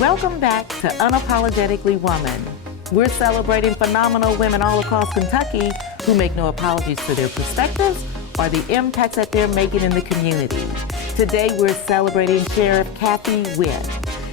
Welcome back to Unapologetically Woman. We're celebrating phenomenal women all across Kentucky who make no apologies for their perspectives or the impacts that they're making in the community. Today we're celebrating Sheriff Kathy Witt.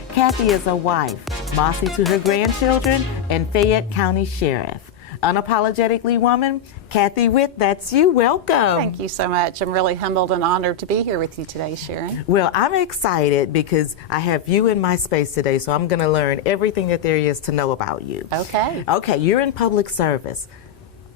Kathy is a wife, bossy to her grandchildren, and Fayette County Sheriff. Unapologetically Woman, Kathy Witt, that's you. Welcome. Thank you so much. I'm really humbled and honored to be here with you today, Sharon. Well, I'm excited because I have you in my space today, so I'm going to learn everything that there is to know about you. Okay. Okay, you're in public service.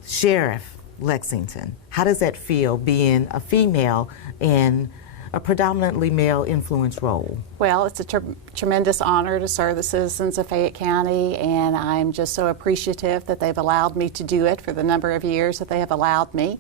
Sheriff Lexington, how does that feel being a female in a predominantly male-influenced role? Well, it's a tremendous honor to serve the citizens of Fayette County, and I'm just so appreciative that they've allowed me to do it for the number of years that they have allowed me.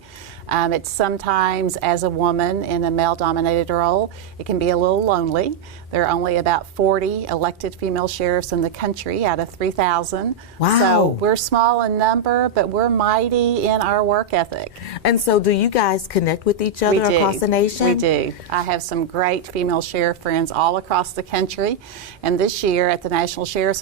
It's sometimes, as a woman in a male-dominated role, it can be a little lonely. There are only about 40 elected female sheriffs in the country out of 3,000. Wow. So we're small in number, but we're mighty in our work ethic. And so do you guys connect with each other across the nation? We do. I have some great female sheriff friends all across the country. And this year at the National Sheriff's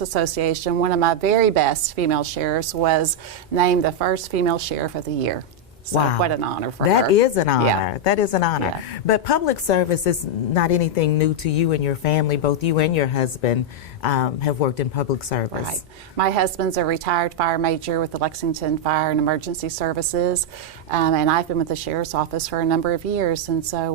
Association, one of my very best female sheriffs was named the first female sheriff of the year. So wow. What an honor for her. That is an honor. Yeah. That is an honor. Yeah. But public service is not anything new to you and your family. Both you and your husband have worked in public service. Right. My husband's a retired fire major with the Lexington Fire and Emergency Services, and I've been with the Sheriff's Office for a number of years, and so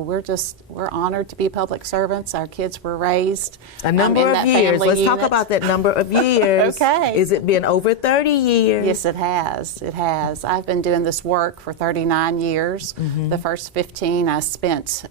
we're honored to be public servants. Our kids were raised a number of years. Let's talk about that number of years. Okay. Is it been over 30 years? Yes, it has. It has. I've been doing this work for 39 years. Mm-hmm. The first 15 I spent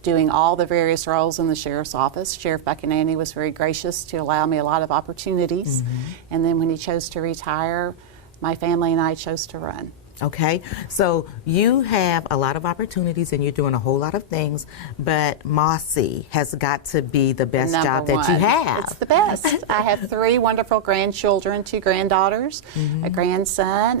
doing all the various roles in the Sheriff's Office. Sheriff Buchanani was very gracious to allow me a lot of opportunities. Mm-hmm. And then when he chose to retire, my family and I chose to run. Okay, so you have a lot of opportunities and you're doing a whole lot of things, but Mossy has got to be the best job that you have. It's the best. I have 3 wonderful grandchildren, 2 granddaughters, mm-hmm. a grandson,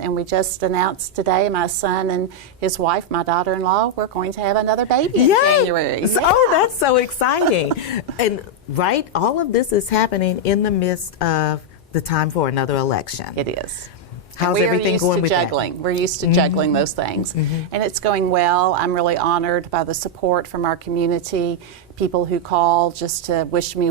and we just announced today my son and his wife, my daughter-in-law, we're going to have another baby in January. Yeah. Oh, that's so exciting. And right, all of this is happening in the midst of the time for another election. It is. How's everything going with juggling. that? We're used to juggling those things. Mm-hmm. And it's going well. I'm really honored by the support from our community, people who call just to wish me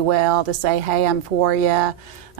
well, to say, hey, I'm for you,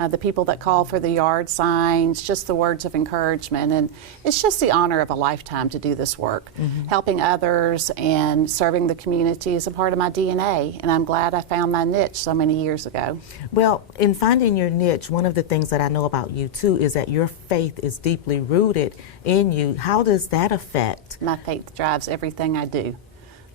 the people that call for the yard signs, just the words of encouragement. And it's just the honor of a lifetime to do this work. Mm-hmm. Helping others and serving the community is a part of my DNA, and I'm glad I found my niche so many years ago. Well, in finding your niche, one of the things that I know about you, too, is that your faith is deeply rooted in you. How does that affect? My faith drives everything I do.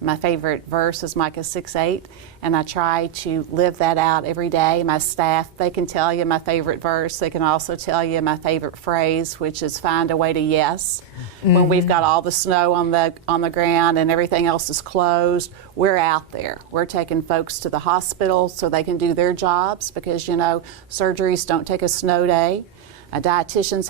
My favorite verse is Micah 6:8, and I try to live that out every day. My staff, they can tell you my favorite verse. They can also tell you my favorite phrase, which is find a way to yes. Mm-hmm. When we've got all the snow on the ground and everything else is closed, we're out there. We're taking folks to the hospital so they can do their jobs because, you know, surgeries don't take a snow day. Dietitians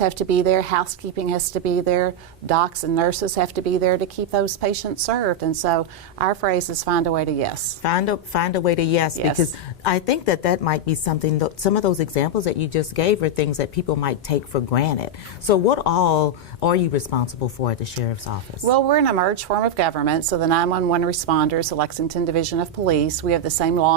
have to be there, housekeeping has to be there, docs and nurses have to be there to keep those patients served. And so our phrase is find a way to yes. Find a way to yes, because I think that might be something, some of those examples that you just gave are things that people might take for granted. So what all are you responsible for at the Sheriff's Office? Well, we're an emerged form of government, so the 911 responders, the Lexington Division of Police, we have the same law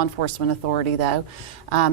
enforcement authority though.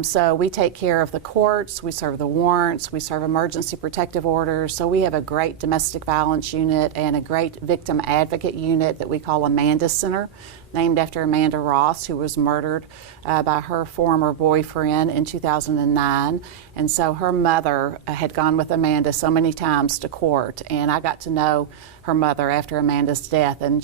So we take care of the courts, we serve the warrants, we serve emergency protective orders. So we have a great domestic violence unit and a great victim advocate unit that we call Amanda Center, named after Amanda Ross, who was murdered by her former boyfriend in 2009. And so her mother had gone with Amanda so many times to court, and I got to know her mother after Amanda's death, and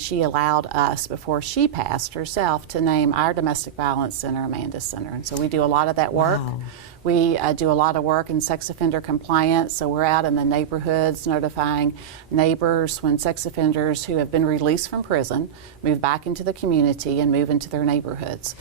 she allowed us, before she passed herself, to name our domestic violence center Amanda Center. And so we do a lot of that work. Wow. We do a lot of work in sex offender compliance, so we're out in the neighborhoods notifying neighbors when sex offenders who have been released from prison move back into the community and move into their neighborhoods.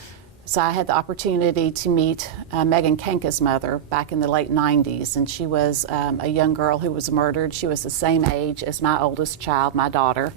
So I had the opportunity to meet Megan Kenka's mother back in the late 90s, and she was a young girl who was murdered. She was the same age as my oldest child, my daughter,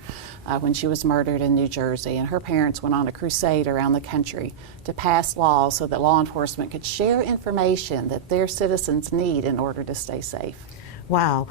when she was murdered in New Jersey. And her parents went on a crusade around the country to pass laws so that law enforcement could share information that their citizens need in order to stay safe. Wow.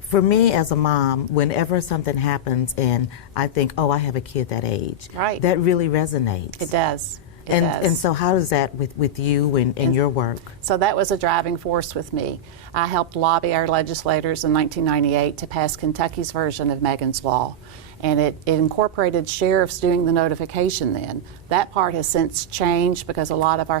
For me as a mom, whenever something happens and I think, oh, I have a kid that age, Right. that really resonates. It does. It And does. so how does that with you and your work? So that was a driving force with me. I helped lobby our legislators in 1998 to pass Kentucky's version of Megan's Law. And it incorporated sheriffs doing the notification then. That part has since changed because a lot of our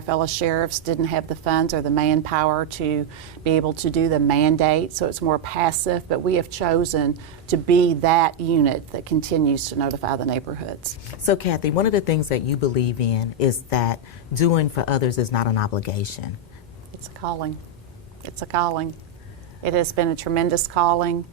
fellow sheriffs didn't have the funds or the manpower to be able to do the mandate, so it's more passive, but we have chosen to be that unit that continues to notify the neighborhoods. So Kathy, one of the things that you believe in is that doing for others is not an obligation. It's a calling. It's a calling. It has been a tremendous calling.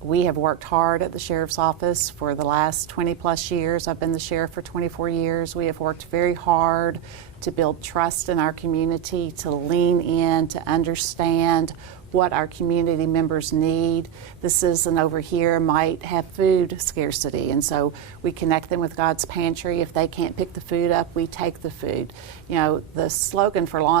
We have worked hard at the Sheriff's Office for the last 20 plus years. I've been the Sheriff for 24 years. We have worked very hard to build trust in our community, to lean in, to understand what our community members need. The citizen over here might have food scarcity, and so we connect them with God's Pantry. If they can't pick the food up, we take the food. You know, the slogan for law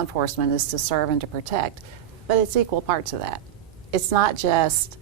enforcement is to serve and to protect, but it's equal parts of that. It's not just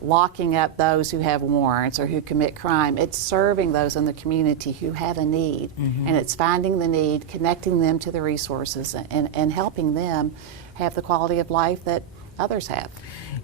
locking up those who have warrants or who commit crime. It's serving those in the community who have a need. And it's finding the need, connecting them to the resources, and helping them have the quality of life that others have.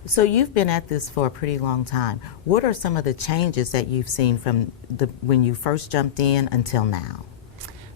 So you've been at this for a pretty long time. What are some of the changes that you've seen from when you first jumped in until now?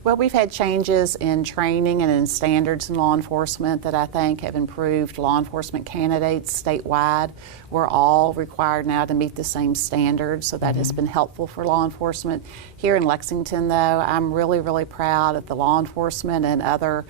Well, we've had changes in training and in standards in law enforcement that I think have improved law enforcement candidates statewide. We're all required now to meet the same standards, so that has been helpful for law enforcement. Here in Lexington, though, I'm really, really proud of the law enforcement and other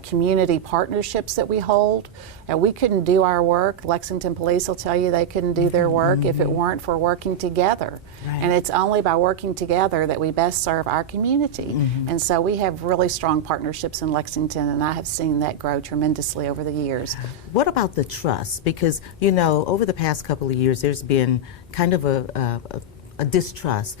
community partnerships that we hold. We couldn't do our work. Lexington Police will tell you they couldn't do their work if it weren't for working together. Right. And it's only by working together that we best serve our community. And so we have really strong partnerships in Lexington, and I have seen that grow tremendously over the years. What about the trust? Because, you know, over the past couple of years, there's been kind of a distrust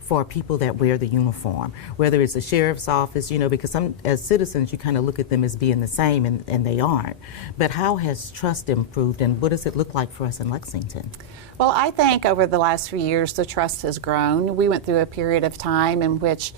for people that wear the uniform, whether it's the sheriff's office, you know, because some, as citizens, you kind of look at them as being the same, and they aren't. But how has trust improved, and what does it look like for us in Lexington? Well, I think over the last few years, the trust has grown. We went through a period of time in which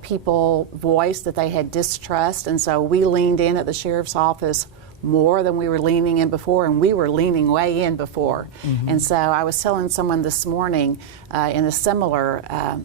people voiced that they had distrust, and so we leaned in at the sheriff's office more than we were leaning in before, and we were leaning way in before. And so I was telling someone this morning in a similar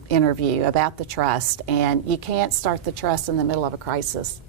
interview about the trust, and you can't start the trust in the middle of a crisis.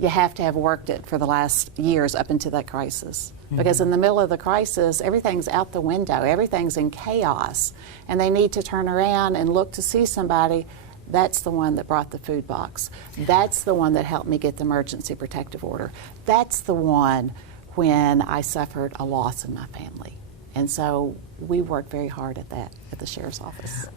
You have to have worked it for the last years up into that crisis. Because in the middle of the crisis, everything's out the window, everything's in chaos, and they need to turn around and look to see somebody. That's the one that brought the food box. That's the one that helped me get the emergency protective order. That's the one when I suffered a loss in my family. And so we worked very hard at that at the sheriff's office.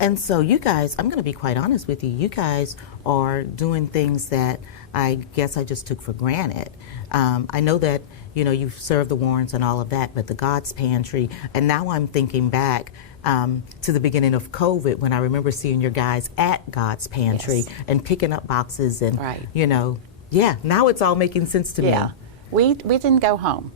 And so you guys, I'm going to be quite honest with you, you guys are doing things that I guess I just took for granted. I know that, you know, you've served the warrants and all of that, but the God's Pantry, and now I'm thinking back to the beginning of COVID when I remember seeing your guys at God's Pantry Yes. and picking up boxes and, Right. you know, yeah, now it's all making sense to me. Yeah. We didn't go home.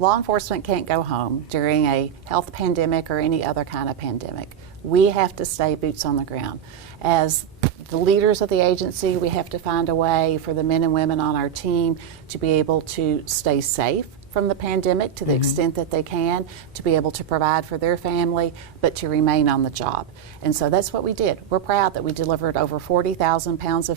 Law enforcement can't go home during a health pandemic or any other kind of pandemic. We have to stay boots on the ground. As the leaders of the agency, we have to find a way for the men and women on our team to be able to stay safe from the pandemic to the extent that they can, to be able to provide for their family, but to remain on the job. And so that's what we did. We're proud that we delivered over 40,000 pounds of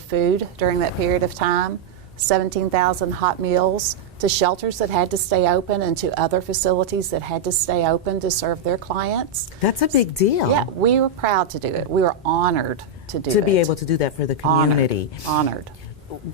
food during that period of time, 17,000 hot meals to shelters that had to stay open and to other facilities that had to stay open to serve their clients. That's a big deal. Yeah, we were proud to do it. We were honored to do it. To be able to do that for the community. Honored.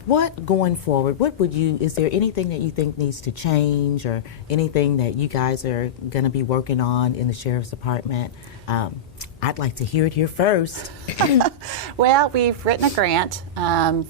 What, going forward, what would you, is there anything that you think needs to change or anything that you guys are going to be working on in the Sheriff's Department I'd like to hear it here first. Well, we've written a grant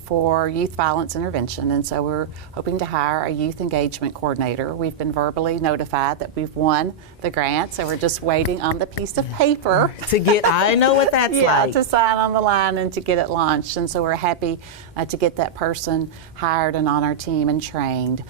for youth violence intervention, and so we're hoping to hire a youth engagement coordinator. We've been verbally notified that we've won the grant, so we're just waiting on the piece of paper To get, I know what that's like. to sign on the line and to get it launched. And so we're happy to get that person hired and on our team and trained.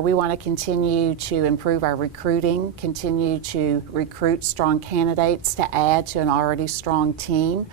We want to continue to improve our recruiting, continue to recruit strong candidates to add to an already strong team.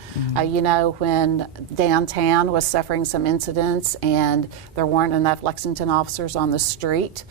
You know, when downtown was suffering some incidents and there weren't enough Lexington officers on the street,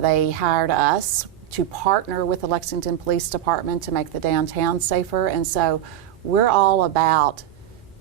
they hired us to partner with the Lexington Police Department to make the downtown safer. And so we're all about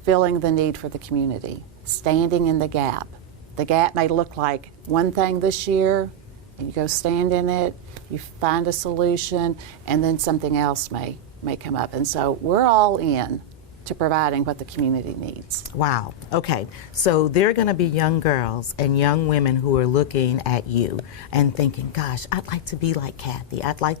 filling the need for the community, standing in the gap. The gap may look like one thing this year, and you go stand in it, you find a solution, and then something else may come up. And so we're all in to providing what the community needs. Wow. Okay. So there are going to be young girls and young women who are looking at you and thinking, gosh, I'd like to be like Kathy. I'd like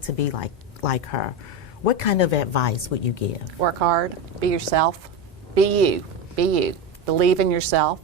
to be like her. What kind of advice would you give? Work hard, be yourself, be you, be you. Believe in yourself.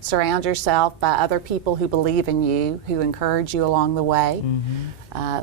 Surround yourself by other people who believe in you, who encourage you along the way.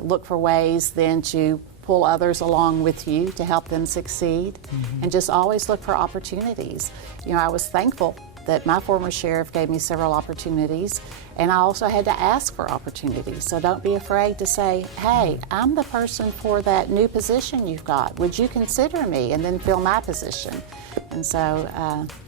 Look for ways then to pull others along with you to help them succeed. And just always look for opportunities. You know, I was thankful that my former sheriff gave me several opportunities, and I also had to ask for opportunities. So don't be afraid to say, hey, I'm the person for that new position you've got. Would you consider me? And then fill my position. And so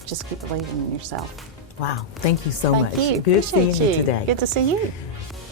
just keep believing in yourself. Wow. Thank you so much. Thank you. Good seeing Appreciate you today. Good to see you.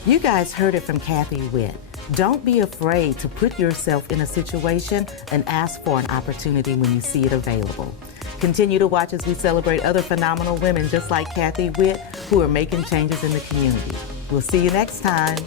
You guys heard it from Kathy Witt. Don't be afraid to put yourself in a situation and ask for an opportunity when you see it available. Continue to watch as we celebrate other phenomenal women just like Kathy Witt who are making changes in the community. We'll see you next time.